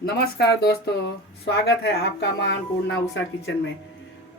नमस्कार दोस्तों, स्वागत है आपका मां अन्नपूर्णा उषा किचन में।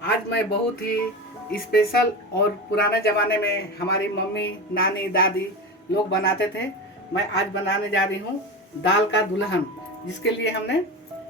आज मैं बहुत ही स्पेशल और पुराने ज़माने में हमारी मम्मी, नानी, दादी लोग बनाते थे। मैं आज बनाने जा रही हूँ दाल का दुल्हन, जिसके लिए हमने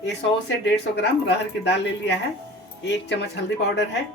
ये 100 से 150 ग्राम अरहर की दाल ले लिया है। 1 चम्मच हल्दी पाउडर है,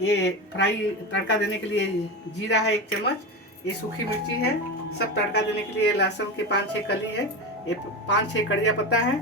ये फ्राई तड़का देने के लिए जीरा है 1 चम्मच, ये सूखी मिर्ची है, सब तड़का देने के लिए लहसुन की 5-6 कली है, ये 5-6 कड़िया पत्ता है,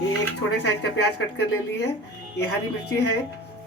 ये एक छोटे साइज का प्याज कट कर ले ली है, ये हरी मिर्ची है,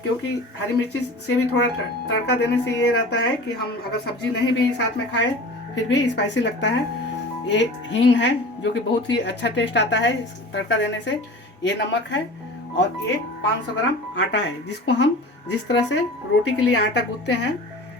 क्योंकि हरी मिर्ची से भी थोड़ा तड़का देने से ये रहता है कि हम अगर सब्जी नहीं भी साथ में खाएं फिर भी स्पाइसी लगता है। ये हींग है जो कि बहुत ही अच्छा टेस्ट आता है इस तड़का देने से। ये नमक है और ये 500 ग्राम आटा है, जिसको हम जिस तरह से रोटी के लिए आटा गूंथते हैं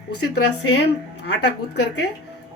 उसी तरह सेम आटा गूंथ करके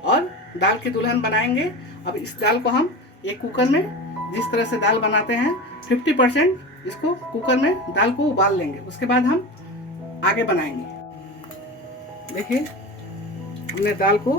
और दाल की दुल्हन बनाएंगे। अब इस दाल को हम एक कुकर में जिस तरह से दाल बनाते हैं 50% इसको कुकर में दाल को उबाल लेंगे, उसके बाद हम आगे बनाएंगे। देखिए हमने दाल को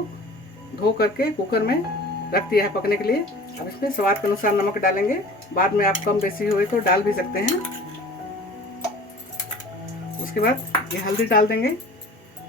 धो करके कुकर में रख दिया है पकने के लिए। अब इसमें स्वाद के अनुसार नमक डालेंगे, बाद में आप कम बेसी हुए तो डाल भी सकते हैं। उसके बाद ये हल्दी डाल देंगे,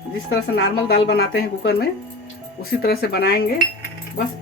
जिस तरह से नॉर्मल दाल बनाते हैं कुकर में उसी तरह से बनाएंगे। बस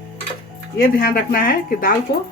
ये ध्यान रखना है कि दाल को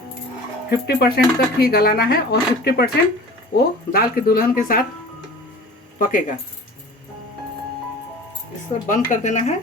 50% तक ही गलाना है और 50% वो दाल की दुल्हन के साथ पकेगा। इसको बंद कर देना है।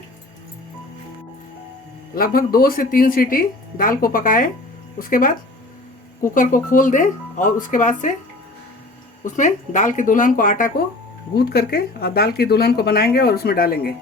लगभग 2 से 3 सीटी दाल को पकाए, उसके बाद कुकर को खोल दें और उसके बाद से उसमें दाल की दुल्हन को आटा को गूंथ करके और दाल की दुल्हन को बनाएंगे और उसमें डालेंगे।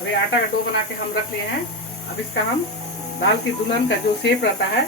अब ये आटा का डो बना के हम रख लिए हैं। अब इसका हम दाल की दुल्हन का जो शेप रहता है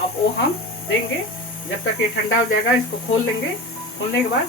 अब वो हम देंगे। जब तक ये ठंडा हो जाएगा इसको खोल लेंगे। खोलने के बाद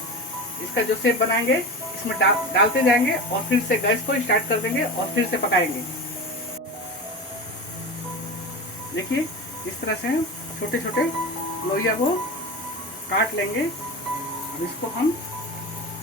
इसका जो शेप बनाएंगे इसमें डालते जाएंगे और फिर से गैस को स्टार्ट कर देंगे और फिर से पकाएंगे। देखिए इस तरह से हम छोटे छोटे लोइया को काट लेंगे। अब इसको हम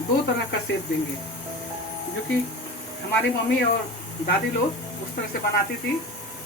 2 तरह का शेप देंगे, जो कि हमारी मम्मी और दादी लोग उस तरह से बनाती थी,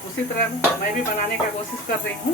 उसी तरह मैं भी बनाने का कोशिश कर रही हूँ।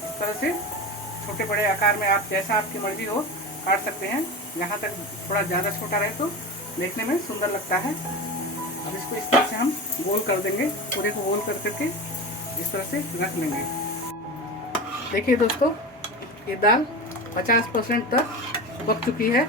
इस तरह से छोटे बड़े आकार में आप जैसा आपकी मर्जी हो काट सकते हैं। यहाँ तक थोड़ा ज़्यादा छोटा रहे तो देखने में सुंदर लगता है। अब इसको इस तरह से हम गोल कर देंगे, पूरे को गोल कर करके इस तरह से रख लेंगे। देखिए दोस्तों, ये दाल 50% तक पक चुकी है।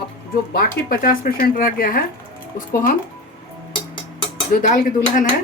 अब जो बाकी 50% रह गया है उसको हम जो दाल की दुल्हन है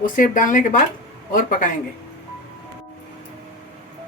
वो शेप डालने के बाद और पकाएंगे।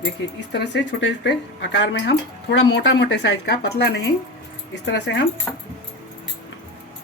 देखिए इस तरह से छोटे छोटे आकार में हम थोड़ा मोटा मोटे साइज का, पतला नहीं, इस तरह से हम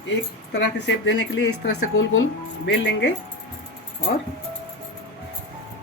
एक तरह के शेप देने के लिए इस तरह से गोल गोल बेल लेंगे और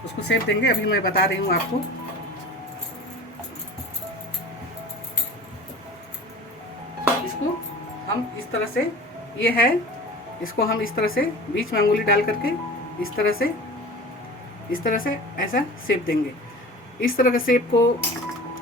उसको शेप देंगे। अभी मैं बता रही हूँ आपको। इसको हम इस तरह से, ये है, इसको हम इस तरह से बीच में अंगुली डाल करके इस तरह से ऐसा शेप देंगे। इस तरह के शेप को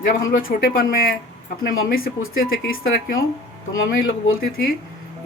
जब हम लोग छोटेपन में अपने मम्मी से पूछते थे कि इस तरह क्यों, तो मम्मी लोग बोलती थी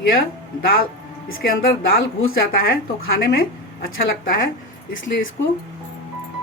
यह दाल, इसके अंदर दाल घुस जाता है तो खाने में अच्छा लगता है, इसलिए इसको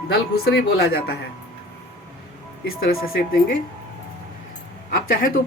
दाल घुसरी बोला जाता है। इस तरह से शेप देंगे। आप चाहे तो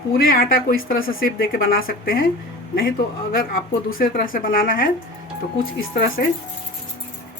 पूरे आटा को इस तरह से शेप देके बना सकते हैं, नहीं तो अगर आपको दूसरे तरह से बनाना है तो कुछ इस तरह से,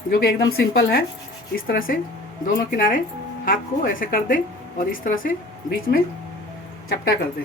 जो कि एकदम सिंपल है, इस तरह से दोनों किनारे हाथ को ऐसे कर दें और इस तरह से बीच में चपटा कर दें।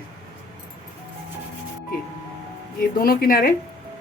ये दोनों किनारे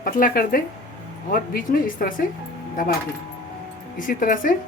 पतला कर दें और बीच में इस तरह से दबा दें। इसी तरह से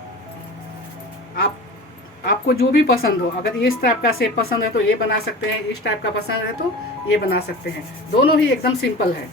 आपको जो भी पसंद हो, अगर इस टाइप का शेप पसंद है तो ये बना सकते हैं, इस टाइप का पसंद है तो ये बना सकते हैं। दोनों ही एकदम सिंपल है।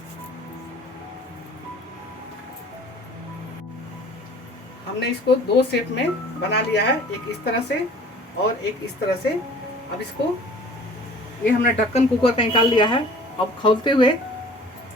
हमने इसको 2 शेप में बना लिया है, एक इस तरह से और एक इस तरह से। अब इसको, ये हमने ढक्कन कुकर का निकाल लिया है। अब खौलते हुए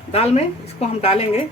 दाल में इसको हम डालेंगे।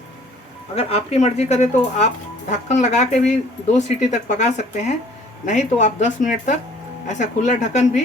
अगर आपकी मर्जी करे तो आप ढक्कन लगा के भी 2 सीटी तक पका सकते हैं, नहीं तो आप 10 मिनट तक ऐसा खुला ढक्कन भी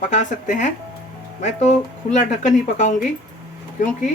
पका सकते हैं। मैं तो खुला ढक्कन ही पकाऊंगी, क्योंकि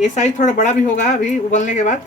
ये साइज थोड़ा बड़ा भी होगा अभी उबलने के बाद।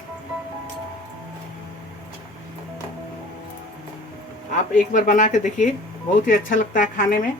आप एक बार बना के देखिए, बहुत ही अच्छा लगता है खाने में।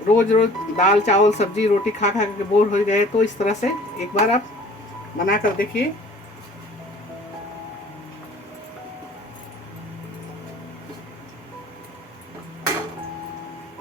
रोज रोज दाल चावल सब्जी रोटी खा खा के बोर हो गए तो इस तरह से एक बार आप बना कर देखिए।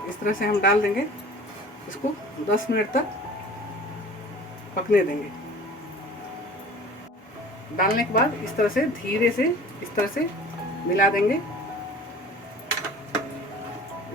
इस तरह से हम डाल देंगे, इसको 10 मिनट तक पकने देंगे। डालने के बाद इस तरह से धीरे से इस तरह से मिला देंगे,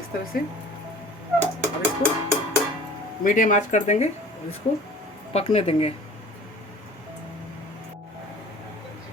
इस तरह से। और इसको मीडियम आंच कर देंगे और इसको पकने देंगे।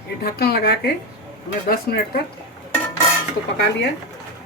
ये ढक्कन लगा के हमने 10 मिनट तक इसको पका लिया।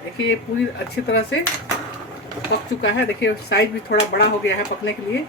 देखिए ये पूरी अच्छी तरह से पक चुका है। देखिए साइज भी थोड़ा बड़ा हो गया है पकने के लिए।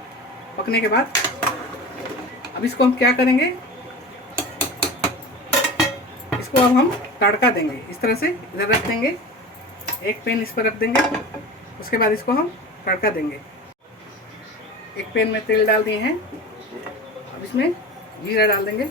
पकने के बाद अब इसको हम क्या करेंगे, इसको अब हम तड़का देंगे। इस तरह से इधर रख देंगे, एक पैन इस पर रख देंगे। उसके बाद इसको हम तड़का देंगे। एक पैन में तेल डाल दिए हैं, अब इसमें जीरा डाल देंगे।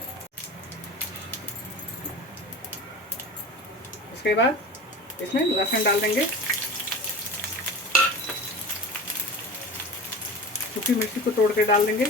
उसके बाद इसमें लहसुन डाल देंगे, सूखी मिर्ची को तोड़ के डाल देंगे।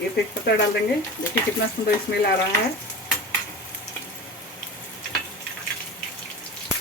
ये तेजपत्ता डाल देंगे। देखिए कितना सुंदर स्मेल आ रहा है।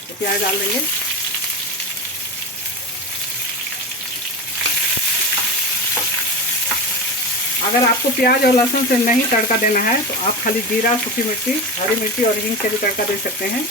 तो प्याज डाल देंगे। अगर आपको प्याज और लहसुन से नहीं तड़का देना है तो आप खाली जीरा सूखी मिर्ची हरी मिर्ची और हींग से भी तड़का दे सकते हैं।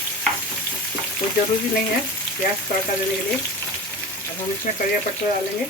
कोई ज़रूरी नहीं है प्याज तड़का देने के लिए। अब हम इसमें कड़िया पत्ता डालेंगे।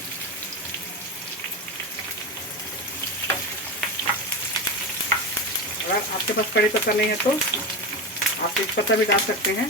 अगर आपके पास कड़ी पत्ता नहीं है तो आप तेज पत्ता भी डाल सकते हैं।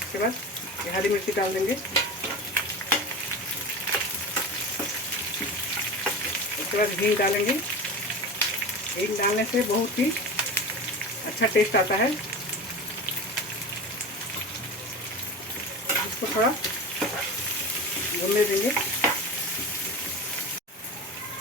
उसके बाद ये हरी मिर्ची डाल देंगे। उसके बाद हींग डालेंगे। हींग डालने से बहुत ही अच्छा टेस्ट आता है। इसको थोड़ा भूनने देंगे।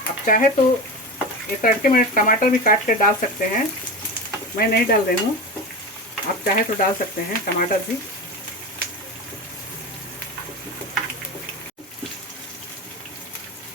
आप चाहे तो ये तड़के में टमाटर भी काट के डाल सकते हैं, मैं नहीं डाल रही हूँ। आप चाहे तो डाल सकते हैं टमाटर भी।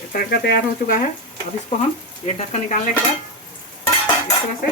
ये तड़का तैयार हो चुका है। अब इसको हम ये ढक्कन निकालने के बाद इस तरह से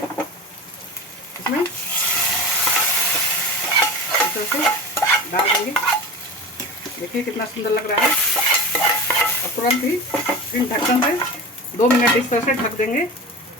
इसमें इस तरह से डाल देंगे। देखिए कितना सुंदर लग रहा है। और तुरंत ही इन ढक्कन से 2 मिनट इस तरह से ढक देंगे।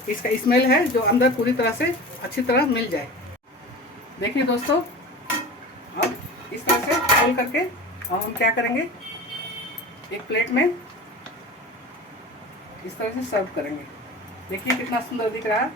इसका स्मेल है जो अंदर पूरी तरह से अच्छी तरह मिल जाए। देखिए दोस्तों, अब इस तरह से खोल करके अब हम क्या करेंगे, एक प्लेट में इस तरह से सर्व करेंगे। देखिए कितना सुंदर दिख रहा है।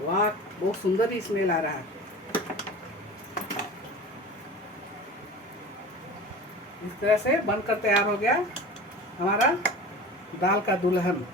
वाह, बहुत सुंदर ही स्मेल आ रहा है। इस तरह से बनकर तैयार हो गया हमारा दाल का दुल्हन।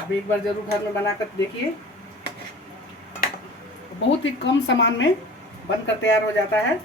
अभी एक बार जरूर घर में बनाकर देखिए। बहुत ही कम सामान में बनकर तैयार हो जाता है।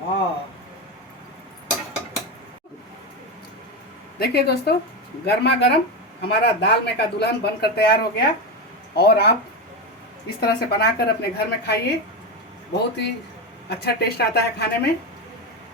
वाह, देखिए दोस्तों, गर्मा गर्म हमारा दाल में का दुल्हन बनकर तैयार हो गया। और आप इस तरह से बनाकर अपने घर में खाइए। बहुत ही अच्छा टेस्ट आता है खाने में।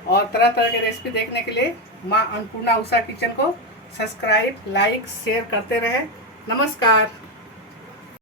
और तरह तरह के रेसिपी देखने के लिए माँ अन्नपूर्णा उषा किचन को सब्सक्राइब लाइक शेयर करते रहें। नमस्कार।